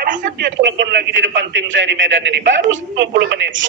baru dia telepon lagi di depan tim saya di Medan ini, baru 20 menit.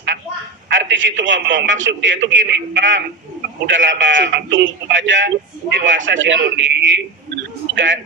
Artis itu ngomong, maksud dia itu gini, Bang, udahlah Bang, tunggu aja dewasa si Loli,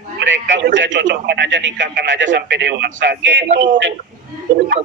mereka udah cocokkan aja, nikahkan aja sampai dewasa gitu.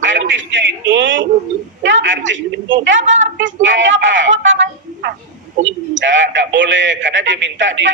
Artisnya itu dia bang artisnya dia sebut namanya. Nggak boleh, karena dia minta di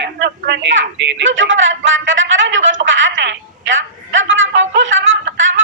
lu juga Rasman, kadang-kadang juga suka aneh ya, gak pernah fokus sama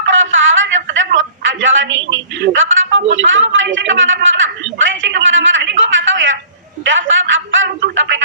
persoalan yang sedang lu jalani ini, gak pernah fokus, selalu melenceng kemana-mana. Ini gue nggak tahu ya dasar apa lu sampai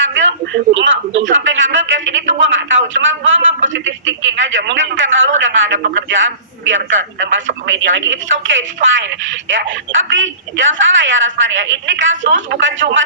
ngambil case ini tuh gue nggak tahu, cuma gue mah positive thinking aja, mungkin karena lu udah nggak ada pekerjaan biarkan dan masuk ke media lagi, it's okay, it's fine ya. Tapi jangan salah ya Rasman ya, ini kasus bukan cuma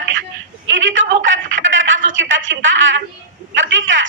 ini tuh bukan sekedar kasus cinta-cintaan, ngerti nggak?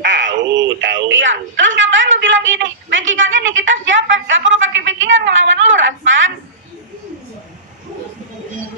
Tahu. Iya, terus ngapain lu bilang gini, backingannya Nikita siapa? Gak perlu pakai backingan ngelawan lu Rasman.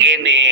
Gini,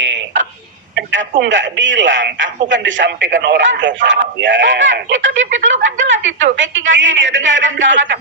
aku nggak bilang, aku kan disampaikan orang ke saya. Bukan, itu di feed lu kan jelas itu backingannya. Iya, dengarin segala dulu. macam.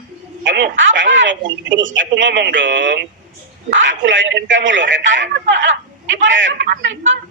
Kamu ngomong terus, aku ngomong dong. Aku layanin kamu loh, Di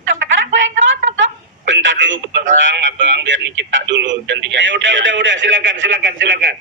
sekarang gue yang ngerotot dong. Bentar dulu abang, biar Nikita dulu gantian. Ya udah, silakan.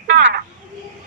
Nah,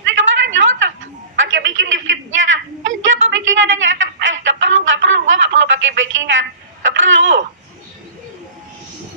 ini kemarin ngerotot, pakai bikin di feednya. Dia apa backingannya? Gak perlu, gue gak perlu pakai backingan, gak perlu.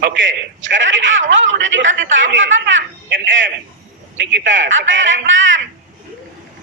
Oke, sekarang Dari gini. awal udah dikasih tahu makanya. NM, Nikita, Apa sekarang Rasman?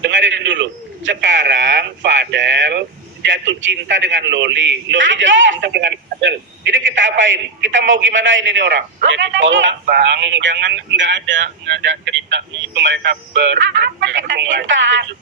dengerin dulu. Sekarang Fadel jatuh cinta dengan Loli Adel. jatuh cinta dengan Fadel. Ini kita apain? Kita mau gimanain ini orang? Jadi tolak bang, jangan nggak ada cerita itu mereka bergabung lagi.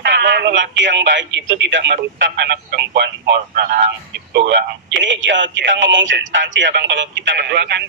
Kalau lelaki yang baik itu tidak merusak anak perempuan orang itu bang. Ini kita ngomong substansi ya bang. Kalau kita berdua kan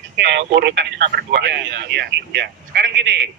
urutan kita berdua aja. Ya. Sekarang gini,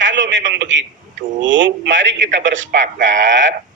kalau memang begitu, mari kita bersepakat.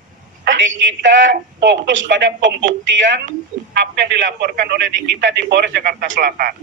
Nikita fokus pada pembuktian apa yang dilaporkan oleh Nikita di Polres Jakarta Selatan.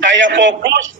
Saya fokus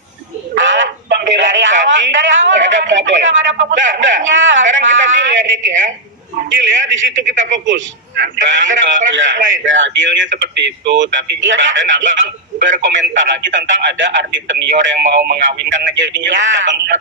pembelaan kami terhadap Fadel. Sekarang kita deal ya Nik ya. Deal ya, di situ kita fokus. Bang, ya dealnya seperti itu, tapi kemarin abang berkomentar lagi tentang ada artis senior yang mau mengawinkan, jadinya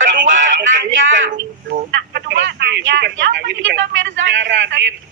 kedua nanya, siapa Nikita Mirzani?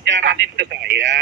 Nyaranin ke saya.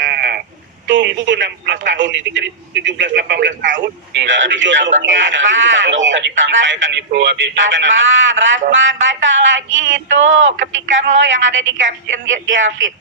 Tunggu 16 tahun ini jadi 17-18 tahun. Enggak dijodohkan. Enggak usah disampaikan itu habisnya kan Rasman, baca lagi itu ketikan lo yang ada di caption dia feed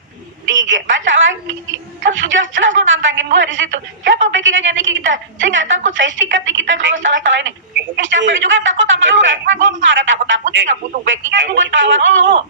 di IG, baca lagi kan jelas lo nantangin gue di situ. Siapa backingannya Nikita? Saya nggak takut, saya sikat Nikita kalau salah ini. Siapa juga takut sama lu Rasman? Gue nggak ada takut-takutnya, nggak butuh backingan, gue buat lawan lu.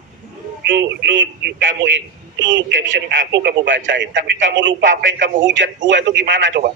Kamu itu caption aku kamu bacain, tapi kamu lupa apa yang kamu hujat gua itu gimana coba?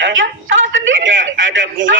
Hah? Ya salah sendiri. Ada gua,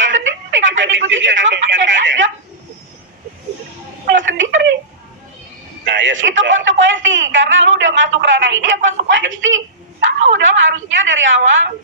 ada bibirnya, ada matanya. Salah sendiri. Nah ya sudah. Itu konsekuensi, karena lu udah masuk ranah ini ya konsekuensi. Tahu dong harusnya dari awal.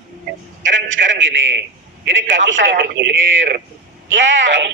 Sekarang gini, ini kasus sudah bergulir. Bang,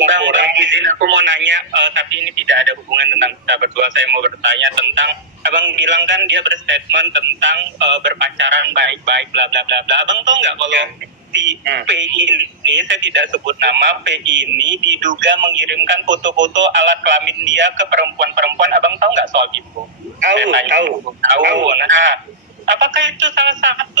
izin aku mau nanya, tapi ini tidak ada hubungan tentang kita berdua. Saya mau bertanya tentang, abang bilang kan dia berstatement tentang berpacaran baik-baik, bla bla bla bla. Abang tahu nggak kalau si P ini, saya tidak sebut nama, P ini diduga mengirimkan foto-foto alat kelamin dia ke perempuan-perempuan. Abang tahu nggak soal itu? Tahu. Nah, apakah itu salah satu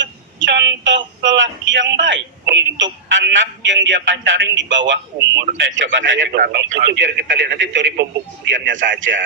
contoh lelaki yang baik untuk anak yang dia pacarin di bawah umur? Saya coba tanya ke abang. Itu biar kita lihat nanti teori pembuktiannya saja.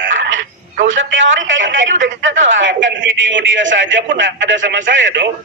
Gak usah teori kayak gini udah gitu lah. Bahkan video dia saja pun ada sama saya dong.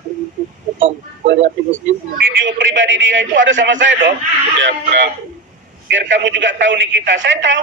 Video pribadi dia itu ada sama saya dong. Ya, Bang. Biar kamu juga tahu Nikita, saya tahu,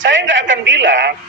saya nggak akan bilang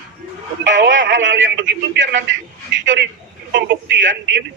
bahwa hal-hal yang begitu biar nanti teori pembuktian di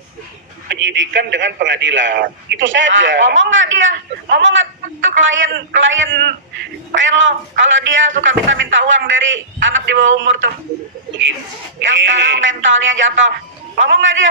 penyidikan dengan pengadilan. Itu saja. Ngomong nggak tuh klien lo kalau dia suka minta uang dari anak di bawah umur tuh, Begitu. yang sekarang mentalnya jatuh, ngomong nggak dia?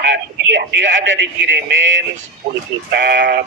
Dia ada dikirimin 10 juta,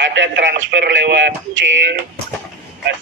ada transfer lewat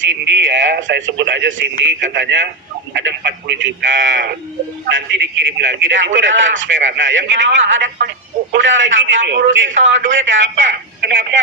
Cindy ya, saya sebut aja Cindy, katanya ada 40 juta, nanti dikirim lagi dan Ya, itu ada udahlah. transferan. Nah, yang gini, Nah, ada udah kayak gini nggak loh. ngurusin Nih, soal duit ya. Kenapa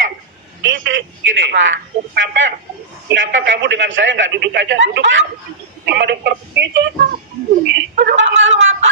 Isi gini? apa? Kenapa kamu dengan saya nggak duduk aja? Duduk ya, sama dokter. Lu juga malu apa?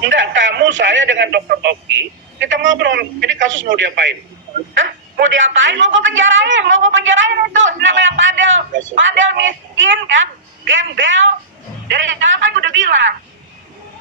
Enggak, kamu saya dengan dokter Oki kita ngobrol. Ini kasus mau diapain? Mau diapain? Mau gue penjarain itu. Namanya Padel miskin kan, gembel. Dari awal kan gue udah bilang.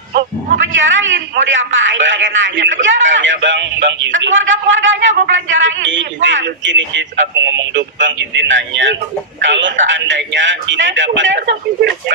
Mau penjarain, mau diapain? Pakai nanya. Penjara. Tanya Bang Izin. Keluarga-keluarganya gue penjarain. Izin aku ngomong dulu Bang Izin nanya. Kalau seandainya ini dapat Bang Izin,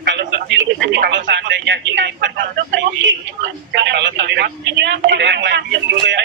kalau seandainya ini kalau yang lain diam dulu, yang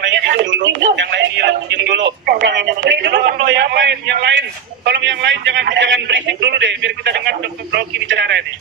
lain. Tolong yang lain jangan berisik dulu deh, biar kita dengar dokter Rocky bicara ini.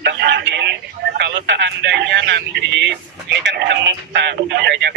Bang Izin, kalau seandainya nanti ini kan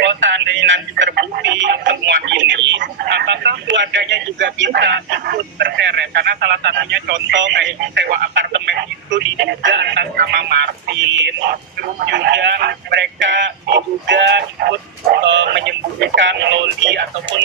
kalau seandainya nanti terbukti semua ini, apakah keluarganya juga bisa ikut terseret? Karena salah satunya contoh kayak sewa apartemen itu diduga atas nama Martin, terus juga mereka diduga ikut menyembunyikan Loli ataupun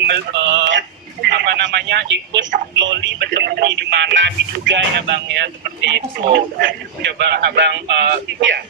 ikut Loli bersembunyi di mana diduga ya Bang ya, seperti itu. Coba Abang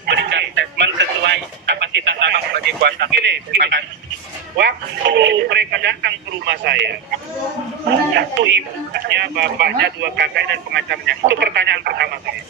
berikan statement sesuai kapasitas Abang sebagai kuasa. Terima kasih. Waktu mereka datang ke rumah saya, itu ibunya, bapaknya, 2 kakak dan pengacarnya. Itu pertanyaan pertama saya.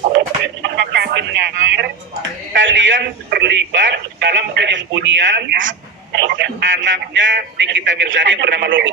Apakah benar kalian terlibat dalam penyembunyian anaknya Nikita Mirzani yang bernama Loli?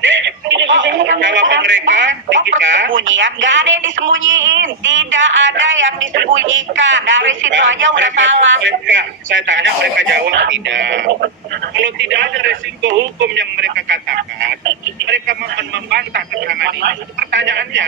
Jawaban mereka, Nikita, Sembunyian, nggak ada yang disembunyiin, tidak ada yang disembunyikan. Dari situ aja udah salah. Saya tanya, mereka jawab tidak. Kalau tidak ada resiko hukum yang mereka katakan, mereka akan membantah keterangan ini. Pertanyaannya,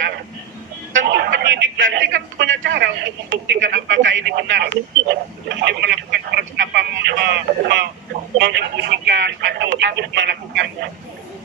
tentu penyidik nanti kan punya cara untuk membuktikan apakah ini benar dia melakukan menyembunyikan atau ikut melakukan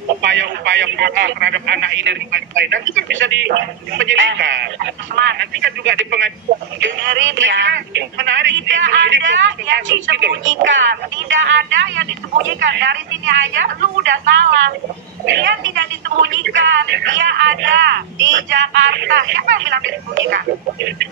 upaya-upaya terhadap anak ini dan lain-lain. Nanti kan bisa di penyelidikan. Nanti kan juga di pengadilan. Dengerin ya. Menarik. Tidak ada yang disembunyikan. Tidak ada yang disembunyikan. Dari sini aja lu udah salah. Dia tidak disembunyikan. Dia ada di Jakarta. Siapa yang bilang disembunyikan?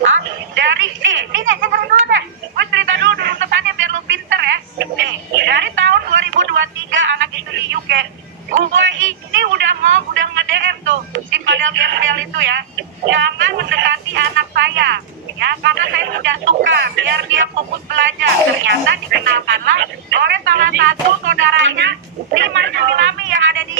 Hah? Dari dengerin dulu deh. Gue cerita dulu urutannya biar lu pinter ya. Nih, dari tahun 2023 anak itu di UK. Gue ini udah nge-DM tuh si Padel Gembel itu ya, jangan mendekati anak saya ya, karena saya tidak suka, biar dia fokus belajar. Ternyata dikenalkanlah oleh salah satu saudaranya di Miami yang ada di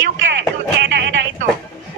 UK tuh, si Eda itu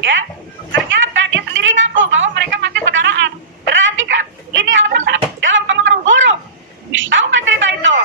ya. Ternyata dia sendiri ngaku bahwa mereka masih saudaraan. Berarti kan ini anak dalam pengaruh buruk. Tahu nggak cerita itu?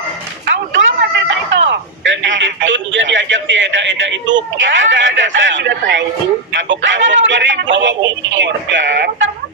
Tahu dulu nggak cerita itu? Dan di situ dia diajak si Eda itu Ada, saya sudah tahu. mabok-mabok 2023,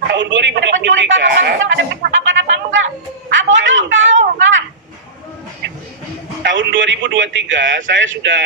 tahun 2023, ada percakapan apa enggak? Bodoh kau, Pak. tahun 2023 saya sudah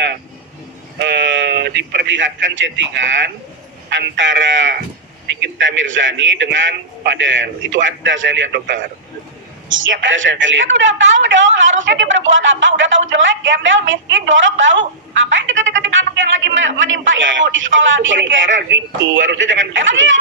diperlihatkan chattingan antara Nikita Mirzani dengan Padel. Itu ada, saya lihat dokter. Ya kan, Saya lihat. kan udah tahu dong, harusnya dia berbuat apa? Udah tahu jelek, gembel, miskin, jorok, bau. Apain deket-deketin anak yang lagi menimpa ilmu di sekolah di Kalau UK? marah gitu, harusnya jangan gitu. Emang iya,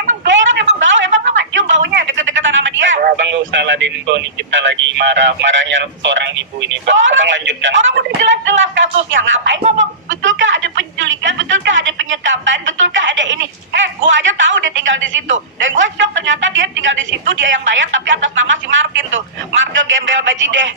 emang jorok, emang bau, emang lo nggak cium baunya deket-deketan sama dia? Abang nggak usah ladenin kok nih, kita lagi marahnya seorang ibu ini. Abang lanjutkan. Orang udah jelas-jelas kasusnya, ngapain ngomong? Betulkah ada penculikan? Betulkah ada penyekapan? Betulkah ada ini? Gua aja tahu dia tinggal di situ. Dan gua shock ternyata dia tinggal di situ, dia yang bayar tapi atas nama si Martin tuh. Markel Gembel Bajideh.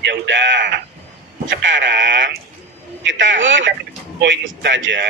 Ya udah. Sekarang kita poin saja,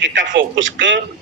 kita fokus ke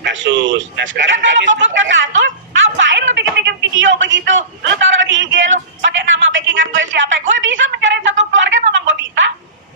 kasus. Nah, sekarang Kalau kami fokus ke kasus, ngapain lu bikin video begitu? Lu taruh di IG lu pakai nama backingan gue siapa? Gue bisa mencari satu keluarga, memang gue bisa.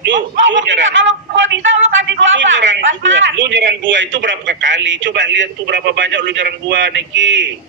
Mau buktinya kalau gue bisa, lu kasih gue apa? Basman. lu nyerang gua itu berapa kali? Coba lihat tuh berapa banyak lu nyerang gua, Niki.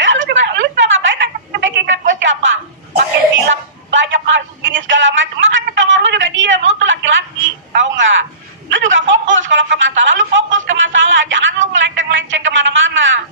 Ya lu juga ngapain nanya backingan gue siapa? Pakai bilang banyak kasus gini segala macam. Makanya tongor lu juga diam, lu tuh laki-laki, tahu nggak? Lu juga fokus kalau ke masalah, lu fokus ke masalah, jangan lu melenceng-lenceng kemana-mana.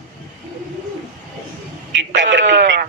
Kita berdua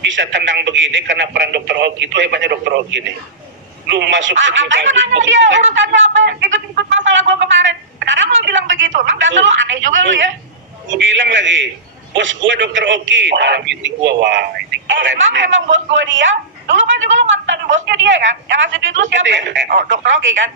bisa bisa tenang begini karena peran Dokter Oki itu hebatnya Dokter Oki nih. Lu masuk ke Makanya nanya dia urusannya apa, ikut-ikut masalah gua kemarin. Sekarang lu bilang begitu, emang dasar lu aneh juga lu ya. Gue bilang lagi, bos gua Dokter Oki dalam meeting gua, wah ini keren. Emang bos gua dia. Dulu kan juga lu mantan bosnya dia kan, yang ngasih duit lu siapa? Oh, Dokter Oki kan.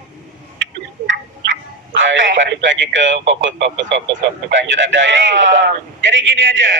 Ayo balik lagi ke fokus. Lanjut ada yang Jadi gini aja.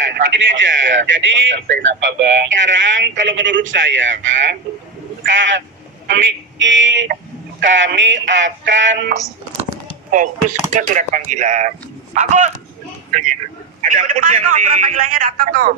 Jadi selesaiin apa bang? sekarang kalau menurut saya kami akan fokus ke surat panggilan. Bagus. Adapun Depan tuh, surat panggilannya datang tuh.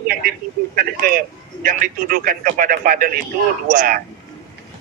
yang dituduhkan kepada Fadel itu dua.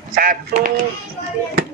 Satu,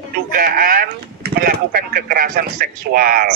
dugaan melakukan kekerasan seksual.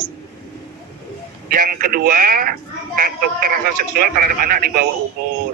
Yang kedua, kekerasan seksual terhadap anak di bawah umur.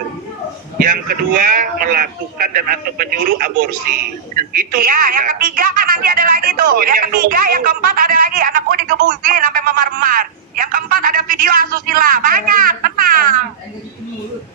Yang kedua, melakukan dan atau menyuruh aborsi. Itu Ya, yang ketiga kan nanti ada lagi tuh. Yang ketiga, yang keempat ada lagi. Anakku digebukin sampai memar-memar. Yang keempat ada video asusila. Banyak, tenang.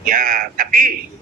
Ya, tapi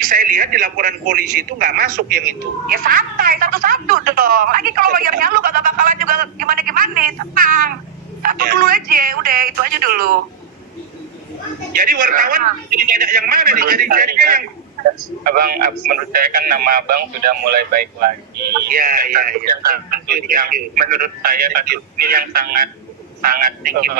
saya lihat di laporan polisi itu nggak masuk yang itu. Ya santai, satu-satu dong. Lagi kalau lawyernya lu kagak bakalan juga gimana-gimana. Tenang. Satu Ya. dulu aja, udah itu aja dulu. Jadi wartawan jadi banyak yang mana nih? Jadi yang Abang, menurut saya kan nama abang sudah mulai baik lagi. Ya. Kasus yang menurut saya kasus ini yang sangat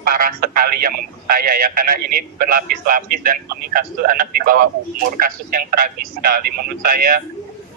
parah sekali yang menurut saya ya, karena ini berlapis-lapis dan ini kasus anak di bawah umur, kasus yang tragis sekali menurut saya.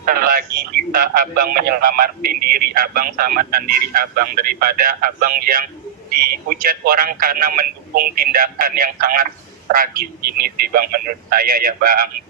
Selagi bisa abang menyelamatkan diri abang, selamatkan diri abang daripada abang yang dihujat orang karena mendukung tindakan yang sangat tragis ini sih bang, menurut saya ya bang.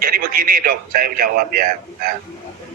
Jadi begini dok, saya jawab ya. Nah,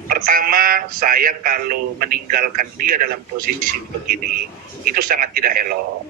pertama, saya kalau meninggalkan dia dalam posisi begini, itu sangat tidak elok.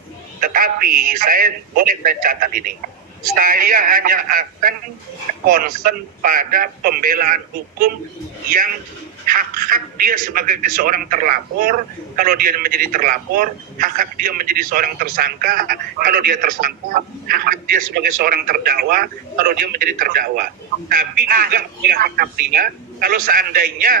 Tetapi saya boleh mencatat ini. Saya hanya akan concern pada pembelaan hukum yang hak-hak dia sebagai seorang terlapor. Kalau dia menjadi terlapor, hak-hak dia menjadi seorang tersangka. Kalau dia tersangka, hak-hak dia sebagai seorang terdakwa. Kalau dia menjadi terdakwa. Tapi juga hak-hak dia, kalau seandainya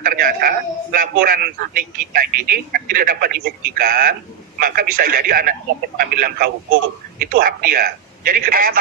ternyata laporan Nikita ini tidak dapat dibuktikan, maka bisa jadi anaknya mengambil langkah hukum. Itu hak dia. Jadi tidak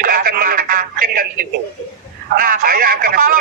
akan melakukan dan itu. Nah, Saya akan lu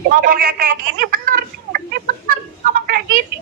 ngomongnya kayak gini bener nih. Ini bener ngomong kayak gini.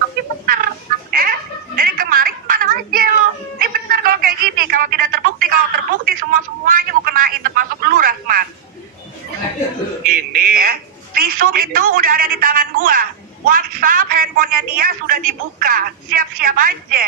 Tapi bener. Dari kemarin mana aja lo. Ini bener kalau kayak gini. Kalau tidak terbukti, semuanya gue kenain, termasuk lu Rasman. Ini Visum itu udah ada di tangan gua. WhatsApp, handphonenya dia sudah dibuka. Siap-siap aja.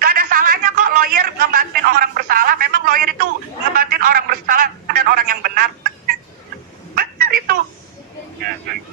Gak ada salahnya kok lawyer ngebantuin orang bersalah. Memang lawyer itu ngebantuin orang bersalah dan orang yang benar. Benar itu.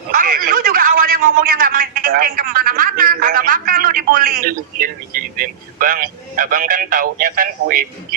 Kalau lu juga awalnya ngomongnya nggak melenceng kemana-mana, kagak bakal lu dibully. Izin. Bang, abang kan taunya kan USG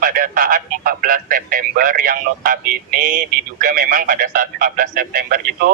pada saat 14 September yang notabene diduga memang pada saat 14 September itu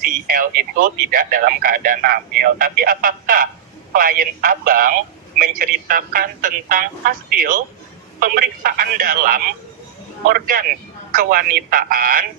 si L itu tidak dalam keadaan hamil. Tapi apakah klien abang menceritakan tentang hasil pemeriksaan dalam organ kewanitaan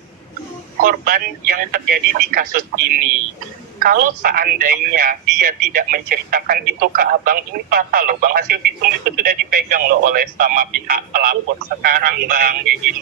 korban yang terjadi di kasus ini? Kalau seandainya dia tidak menceritakan itu ke abang, ini fatal loh bang. Hasil visum itu sudah dipegang loh oleh sama pihak pelapor sekarang bang, kayak gitu.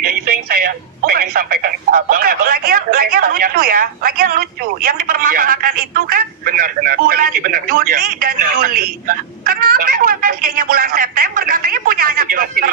Ya itu yang saya pengen sampaikan ke abang. Lagian lucu. Yang dipermasalahkan itu kan benar. bulan Benar. Juni dan Juli. Kenapa USG-nya bulan September? Katanya punya anak dokter.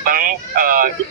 Bang,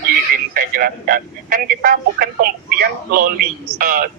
izin saya jelaskan. Kan kita bukan pembuktian loli.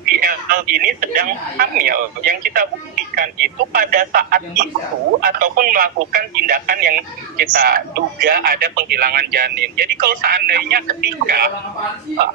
PLL ini sedang hamil. Yang kita buktikan itu pada saat itu ataupun melakukan tindakan yang kita duga ada penghilangan janin. Jadi kalau seandainya ketika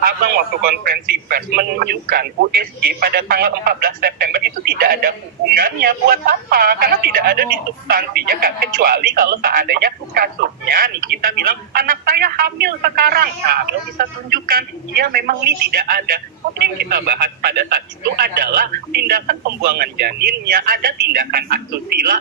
abang waktu konferensi pers menunjukkan USG pada tanggal 14 September itu tidak ada hubungannya, buat apa? Karena tidak ada di substansinya, kecuali kalau seandainya kasusnya nih kita bilang anak saya hamil sekarang, nah belum bisa tunjukkan ya memang ini tidak ada. Tapi yang kita bahas pada saat itu adalah tindakan pembuangan janinnya, ada tindakan asusila.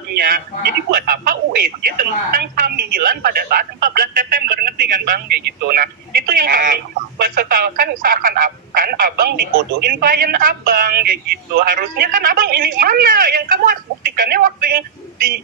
Jadi buat apa USG tentang kehamilan pada saat 14 September, ngerti kan bang kayak gitu. Nah itu yang kami sesalkan, seakan-akan abang dibodohin klien abang kayak gitu. Harusnya kan abang ini mana yang kamu harus buktikannya waktu yang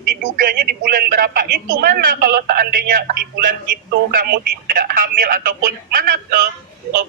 diduganya di bulan berapa itu mana, kalau seandainya di bulan itu kamu tidak hamil ataupun mana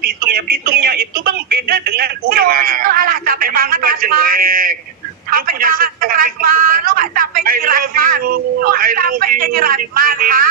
visumnya itu bang beda dengan Itu alah capek banget Rasman. Capek banget Rasman. Lu gak capek jadi Rasman. Lu gak capek jadi Rasman, ha?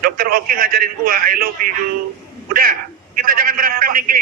Dokter Oki ngajarin gua I love you. Udah, kita jangan berantem Niki.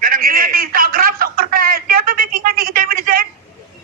Kadang gini. Di Instagram sok keren. Dia tuh bikingan di Jamie Design.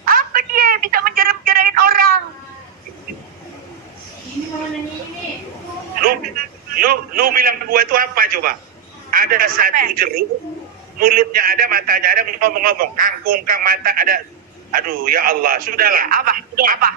Apa dia bisa menjarain orang? Lu bilang ke gua itu apa coba? Ada satu jeruk, mulutnya ada, matanya ada, ngomong-ngomong, kangkung mata ada. Aduh ya Allah, sudahlah. Apa?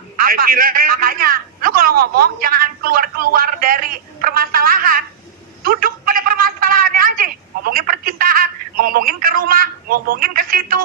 Saya kira Makanya, lu kalau ngomong jangan keluar dari permasalahan. Duduk pada permasalahannya aja. Ngomongin percintaan, ngomongin ke rumah, ngomongin ke situ.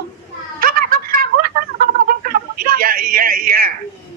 Tuh gak susah gue ngomong ke kamu. Iya.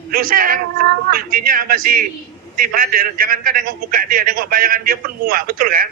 Lu sekarang kuncinya sama si Fadel, jangankan nengok muka dia, nengok bayangan dia pun muak, betul kan?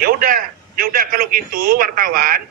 Ya udah kalau gitu wartawan,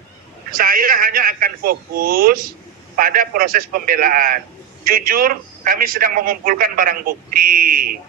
saya hanya akan fokus pada proses pembelaan. Jujur, kami sedang mengumpulkan barang bukti.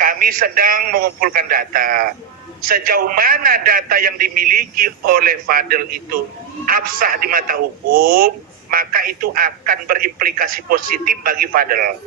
Kami sedang mengumpulkan data. Sejauh mana data yang dimiliki oleh Fadel itu absah di mata hukum, maka itu akan berimplikasi positif bagi Fadel.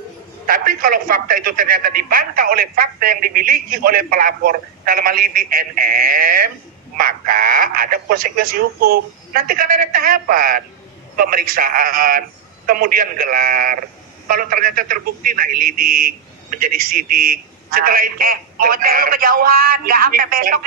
Tapi kalau fakta itu ternyata dibantah oleh fakta yang dimiliki oleh pelapor, dalam hal ini NM, maka ada konsekuensi hukum. Nanti kan ada tahapan pemeriksaan, kemudian gelar. Kalau ternyata terbukti naik lidik, menjadi sidik. Setelah itu model kejauhan, nggak sampai besok.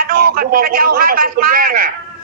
Aduh, kejauhan Rasman.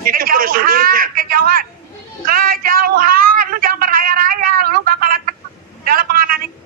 Itu prosedurnya. Kejauhan. Lu jangan berhayal-hayal. Lu bakalan dalam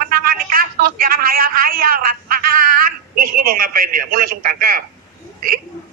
menangani kasus, jangan hayal-hayal Rasman. Terus lu mau ngapain dia? Mau langsung tangkap?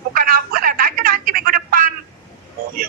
Bukan aku, lihat aja nanti minggu depan. Oh ya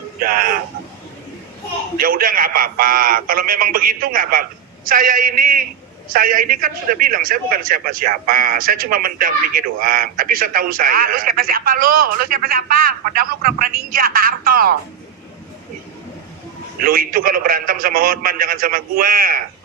udah nggak apa-apa. Kalau memang begitu nggak apa-apa. Saya ini kan sudah bilang saya bukan siapa-siapa. Saya cuma mendampingi doang. Tapi setahu saya. Lu siapa-siapa lu? Lu siapa-siapa? Padahal lu pura-pura ninja, Tarto. Lu itu kalau berantem sama Hotman jangan sama gua.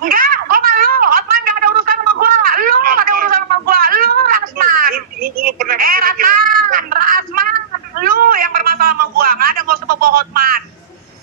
Enggak, gua mah lu. Hotman gak ada urusan sama gua. Lu gak ada urusan sama gua. Lu Rasman. Lu pernah Rasman. Lu yang bermasalah sama gua. Gak ada gak usah bawa Hotman.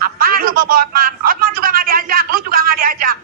Apaan lu bawa Hotman? Hotman juga gak diajak. Lu juga gak diajak.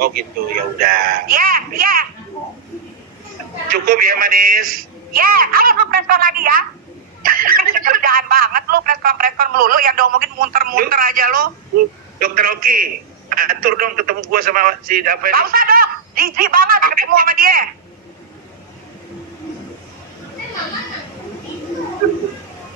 Oh gitu, ya udah. Yeah. Cukup ya manis. Ayo lu preskon lagi ya. Kerjaan banget lu, preskon melulu yang diomongin munter-munter aja lu. Dokter Oki, atur dong ketemu gua sama si apa ini. Gak usah dok, jijik banget ketemu sama dia.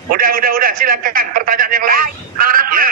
Udah, silakan pertanyaan yang lain. Ya.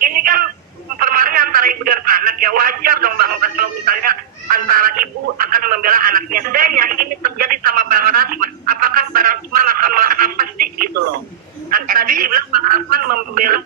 Ini kan permasalahan antara ibu dan anak ya, wajar dong Bang kalau misalnya antara ibu akan membela anaknya. Sebenarnya ini terjadi sama Bang Rasman. Apakah Bang Rasman akan melakukan apa sih gitu loh? Kan tadi bilang Bang Rasman membela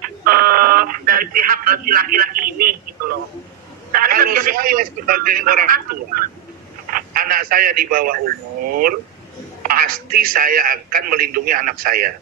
dari pihak si laki-laki ini gitu loh. Kalau saya sebagai orang tua, anak saya di bawah umur, pasti saya akan melindungi anak saya.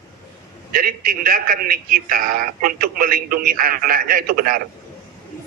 Jadi tindakan Nikita untuk melindungi anaknya itu benar.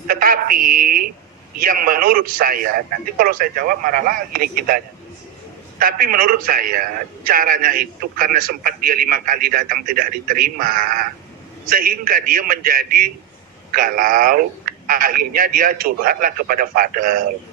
Tetapi yang menurut saya, nanti kalau saya jawab marah lagi Nikitanya. Tapi menurut saya caranya itu karena sempat dia 5 kali datang tidak diterima, sehingga dia menjadi galau. Akhirnya dia curhatlah kepada Fadel.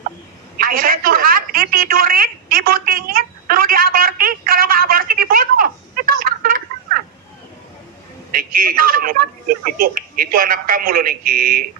Akhirnya curhat, ditidurin, dibutingin, terus diaborsi. Kalau nggak aborsi dibunuh. Itu maksudnya. Niki, itu anak kamu loh Niki.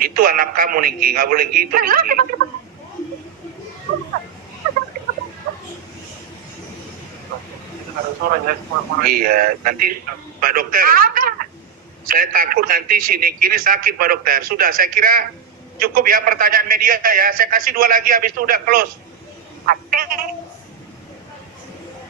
Itu anak kamu Niki, nggak boleh gitu Niki. Iya, nanti Pak Dokter. Saya takut nanti si Niki ini sakit Pak Dokter. Sudah, saya kira cukup ya pertanyaan media ya. Saya kasih 2 lagi habis itu udah close.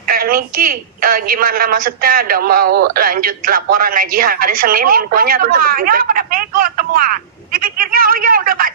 Niki, gimana maksudnya udah mau lanjut laporan aja hari Senin infonya tuh semuanya pada bego semua. Dipikirnya oh iya udah gak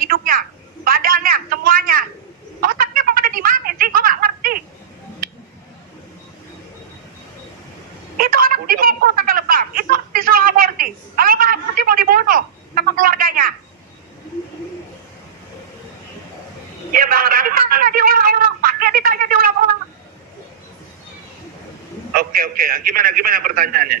ya? Gimana pertanyaannya?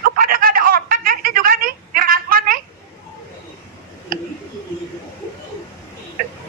Lu pada gak ada otak ya, ini juga nih, si Rasman nih.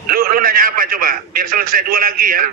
Lu nanya apa coba? Biar selesai 2 lagi ya.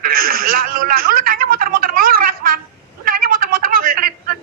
Lalu nanya muter-muter melulu Rasman. Lu nanya muter-muter melulu,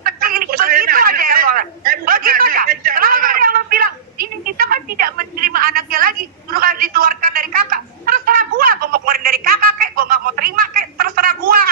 sekeliling begitu aja ya lo. Begitu aja. Kenapa yang lo bilang, ini kita kan tidak menerima anaknya lagi, udah harus dikeluarkan dari kakak. Terserah gua mau keluarin dari kakak kek, gua gak mau terima kek, terserah gua.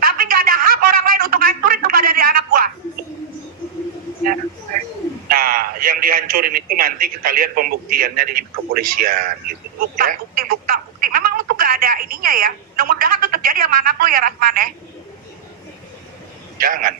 Tapi gak ada hak orang lain untuk hancurin kepada dari anak gua. Nah, yang dihancurin itu nanti kita lihat pembuktiannya di kepolisian gitu. Ya. Bukti. Memang lu tuh gak ada ininya ya. Mudah-mudahan tuh terjadi sama anak lu ya Rasman ya. Jangan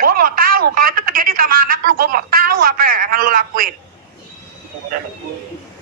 Gua mau tahu kalau itu terjadi sama anak lu, gua mau tahu apa yang lu lakuin.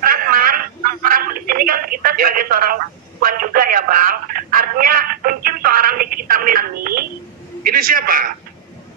Rasman, orang di sini kan kita sebagai seorang perempuan juga ya Bang. Artinya mungkin seorang Nikita Mirzani. Ini siapa?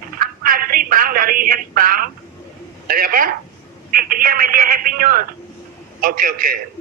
Aku Adri Bang dari Heps Bang. Dari apa? Media Happy News. Oke.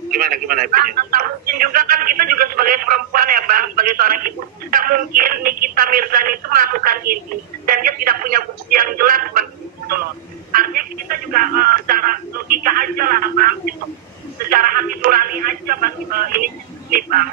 Gimana Bang, opini? tak mungkin juga kan kita juga sebagai perempuan ya Bang, sebagai seorang ibu. Tak mungkin Nikita Mirzani itu melakukan ini dan dia tidak punya bukti yang jelas seperti itu loh. Artinya kita juga secara logika aja lah Bang, gitu. Secara hati nurani aja Bang, ini Bang.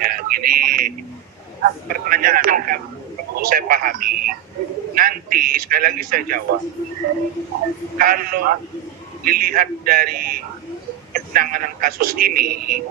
Ya, gini. Pertanyaan kamu saya pahami. Nanti sekali lagi saya jawab. Kalau dilihat dari penanganan kasus ini,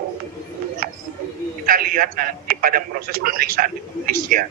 kita lihat nanti pada proses pemeriksaan di kepolisian.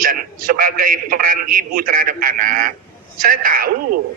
Dan sebagai peran ibu terhadap anak, saya tahu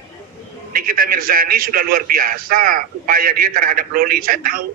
Nikita Mirzani sudah luar biasa upaya dia terhadap Loli. Saya tahu,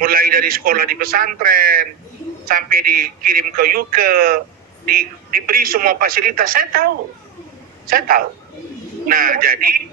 mulai dari sekolah di pesantren sampai dikirim ke UK, diberi semua fasilitas. Saya tahu. Nah, jadi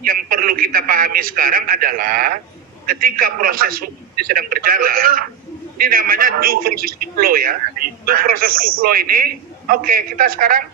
yang perlu kita pahami sekarang adalah ketika proses hukum ini sedang berjalan, ini namanya due process to law ya. Due process to law ini, oke, kita sekarang,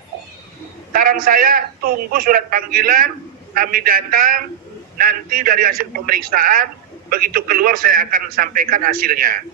saran saya tunggu surat panggilan, kami datang, nanti dari hasil pemeriksaan, begitu keluar saya akan sampaikan hasilnya.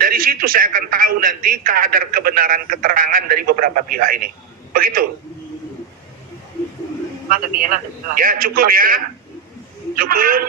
Dari situ saya akan tahu nanti kadar kebenaran keterangan dari beberapa pihak ini. Begitu. Ya, cukup ya. Cukup.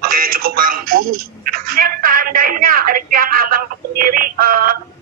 Oke, cukup Bang. Ya, seandainya dari pihak abang sendiri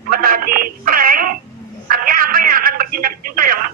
tadi prank, artinya apa yang akan bertindak juga ya Mas?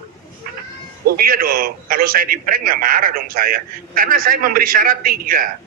Oh iya dong, kalau saya di prank nggak marah dong saya. Karena saya memberi syarat 3.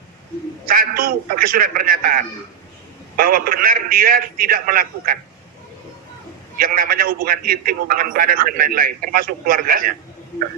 1, pakai surat pernyataan bahwa benar dia tidak melakukan yang namanya hubungan intim, hubungan badan dan lain-lain, termasuk keluarganya.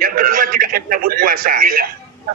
Yang kedua, tidak mencabut puasa.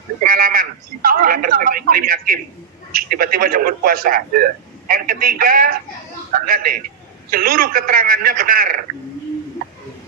Pengalaman setelah bersama iklim yakin, tiba-tiba cabut puasa. Yang ketiga, enggak deh, seluruh keterangannya benar.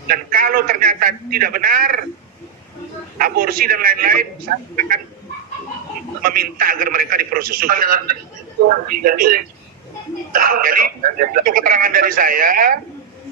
Dan kalau ternyata tidak benar, aborsi dan lain-lain, saya akan meminta agar mereka diproses hukum. Jadi itu keterangan dari saya,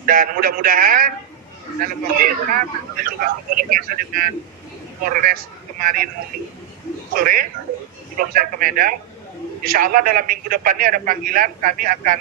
dan mudah-mudahan dalam waktu dekat saya juga komunikasi dengan Polres kemarin sore sebelum saya ke Medan. Insya Allah dalam minggu depan ini ada panggilan, kami akan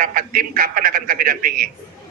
rapat tim kapan akan kami dampingi.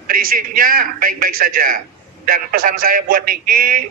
Prinsipnya baik-baik saja, dan pesan saya buat Niki,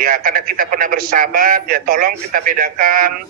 ya karena kita pernah bersahabat, ya tolong kita bedakan.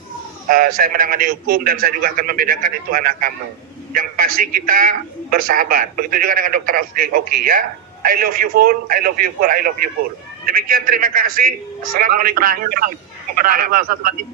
Saya menangani hukum dan saya juga akan membedakan itu anak kamu. Yang pasti kita bersahabat. Begitu juga dengan Dr. Oki ya. I love you full, I love you full, I love you full. Demikian, terima kasih. Assalamualaikum. Terakhir Bang, satu lagi.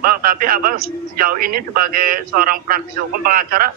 Bang, tapi Abang sejauh ini sebagai seorang praktisi hukum pengacara,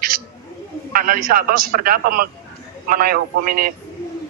analisa Abang seperti apa mengenai hukum ini?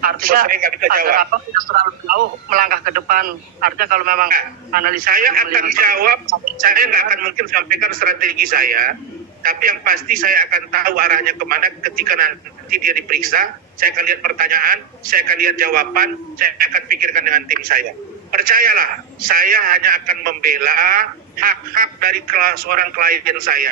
Artinya agar Abang tidak terlalu jauh melangkah ke depan. Artinya kalau memang analisa saya akan jawab, saya nggak akan mungkin sampaikan strategi saya, tapi yang pasti saya akan tahu arahnya kemana ketika nanti dia diperiksa. Saya akan lihat pertanyaan, saya akan lihat jawaban, saya akan pikirkan dengan tim saya. Percayalah, saya hanya akan membela hak-hak dari seorang klien saya.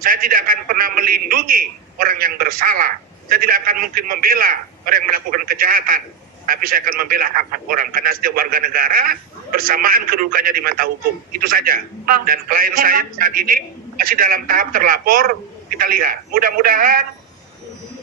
Saya tidak akan pernah melindungi orang yang bersalah. Saya tidak akan mungkin membela orang yang melakukan kejahatan, tapi saya akan membela hak-hak orang, karena setiap warga negara bersamaan kedudukannya di mata hukum. Itu saja. Dan klien saya saat ini masih dalam tahap terlapor. Kita lihat, mudah-mudahan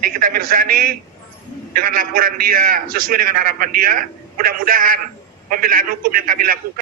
Nikita Mirzani dengan laporan dia sesuai dengan harapan dia, mudah-mudahan pembelaan hukum yang kami lakukan